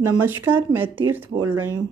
नमस्कार, मैं तीर्थ बोल रही हूँ।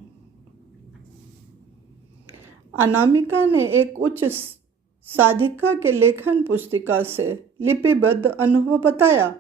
अनामिका ने एक उच्च साधिका के लेखन पुस्तिका से लिपिबद्ध अनुभव बताया,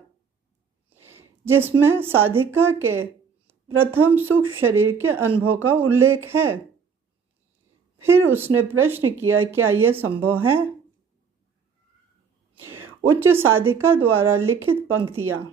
जिसमें साधिका के प्रथम सूक्ष्म शरीर के अनुभव का उल्लेख है। फिर उसने प्रश्न किया, क्या यह संभव है? उच्च साधिका द्वारा लिखित पंक्तियाँ।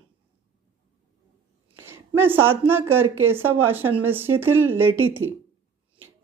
मैं साधना करके सब आसन में शिथिल लेटी थी।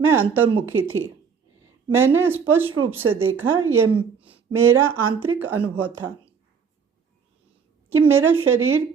मैं अंतर्मुखी थी। मैंने स्पष्ट रूप से देखा, यह मेरा आंतरिक अनुभव था कि मेरा शरीर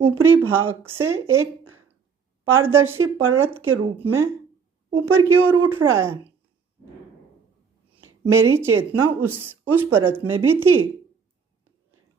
ऊपरी भाग से एक पारदर्शी परत के रूप में ऊपर की ओर उठ रहा है। मेरी चेतना उस परत में भी थी।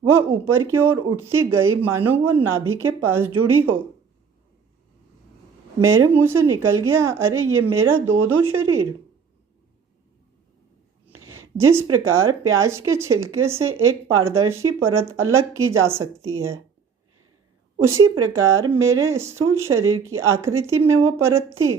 वह ऊपर की ओर उठती गई मानो वह नाभि के पास जुड़ी हो। मेरे मुंह से निकल गया, अरे ये मेरा दो शरीर। जिस प्रकार प्याज के छिलके से एक पारदर्शी परत अलग की जा सकती है, उसी प्रकार मेरे स्थूल शरीर की आकृति में वह परत थी।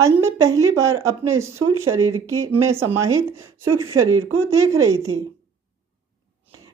आज मैं पहली बार अपने स्थूल शरीर में समाहित सूक्ष्म शरीर को देख रही थी।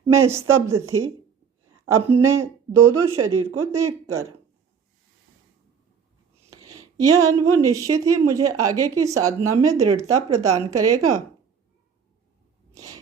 मैं स्तब्ध थी अपने दो शरीर को देखकर। यह अनुभव निश्चित ही मुझे आगे की साधना में दृढ़ता प्रदान करेगा।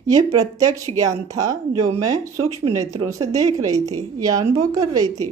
यह प्रत्यक्ष ज्ञान था जो मैं सूक्ष्म नेत्रों से देख रही थी या अनुभव कर रही थी।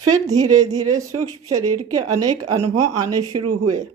फिर धीरे धीरे सूक्ष्म शरीर के अनेक अनुभव आने शुरू हुए।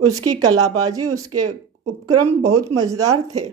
उसकी कलाबाजी, उसके उपक्रम बहुत मजेदार थे।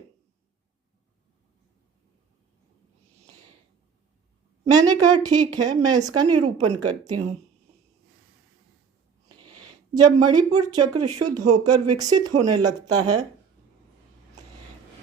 मैंने कहा, ठीक है, मैं इसका निरूपण करती हूँ। जब मणिपुर चक्र शुद्ध होकर विकसित होने लगता है,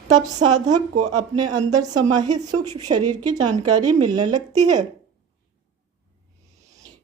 तब साधक को अपने अंदर समाहित सूक्ष्म शरीर की जानकारी मिलने लगती है।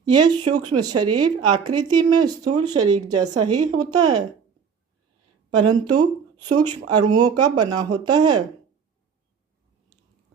यह सूक्ष्म शरीर आकृति में स्थूल शरीर जैसा ही होता है, परंतु सूक्ष्म अणुओं का बना होता है।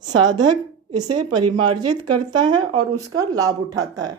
साधक इसे परिमार्जित करता है और उसका लाभ उठाता है।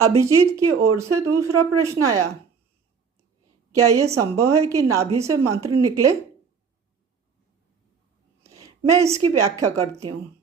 अभिजीत की ओर से दूसरा प्रश्न आया, क्या यह संभव है कि नाभि से मंत्र निकले? मैं इसकी व्याख्या करती हूँ।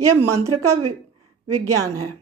यह मंत्र का विज्ञान है।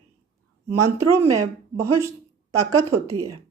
मंत्रों में बहुत ताकत होती है।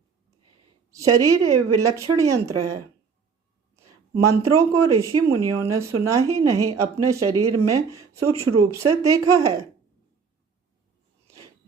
शरीर एक विलक्षण यंत्र है। मंत्रों को ऋषि मुनियों ने सुना ही नहीं, अपने शरीर में सूक्ष्म रूप से देखा है।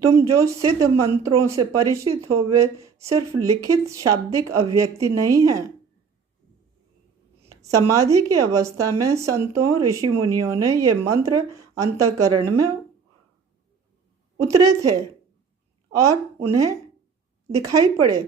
तुम जो सिद्ध मंत्रों से परिचित हो, वे सिर्फ लिखित शाब्दिक अभिव्यक्ति नहीं है। समाधि की अवस्था में संतों ऋषि मुनियों ने ये मंत्र अंतःकरण में उतरे थे और उन्हें दिखाई पड़े।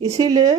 इसीलिए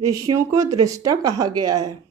ऋषियों को दृष्टा कहा गया है।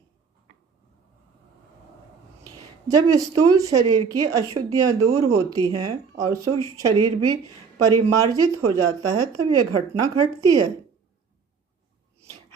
जब स्थूल शरीर की अशुद्धियां दूर होती हैं और सूक्ष्म शरीर भी परिमार्जित हो जाता है, तब यह घटना घटती है।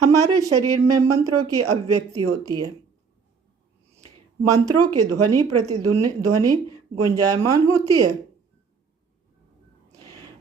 हमारे शरीर में मंत्रों की अभिव्यक्ति होती है। मंत्रों की ध्वनि प्रतिध्वनि गुंजायमान होती है।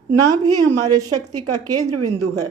नाभि हमारे शक्ति का केंद्र बिंदु है।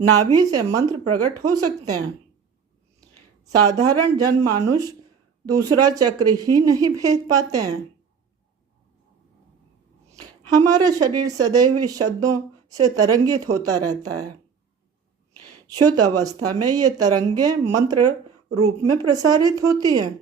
नाभि से मंत्र प्रकट हो सकते हैं। साधारण जनमानुष दूसरा चक्र ही नहीं भेद पाते हैं। हमारा शरीर सदैव ही शब्दों से तरंगित होता रहता है। शुद्ध अवस्था में ये तरंगें मंत्र रूप में प्रसारित होती हैं।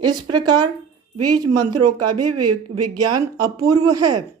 इस प्रकार बीज मंत्रों का भी विज्ञान अपूर्व है।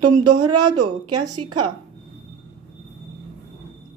तुम दोहरा दो, क्या सीखा?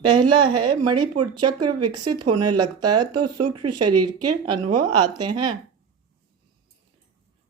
पहला है, मणिपुर चक्र विकसित होने लगता है तो सूक्ष्म शरीर के अनुभव आते हैं।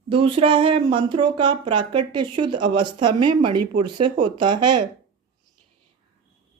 दूसरा है, मंत्रों का प्राकट्य शुद्ध अवस्था में मणिपुर से होता है।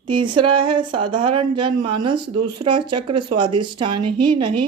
तीसरा है, साधारण जनमानस दूसरा चक्र स्वादिष्ठान ही नहीं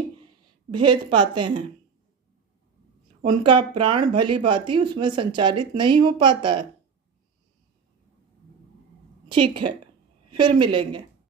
भेद पाते हैं। उनका प्राण भली भांति उसमें संचारित नहीं हो पाता है। ठीक है, फिर मिलेंगे।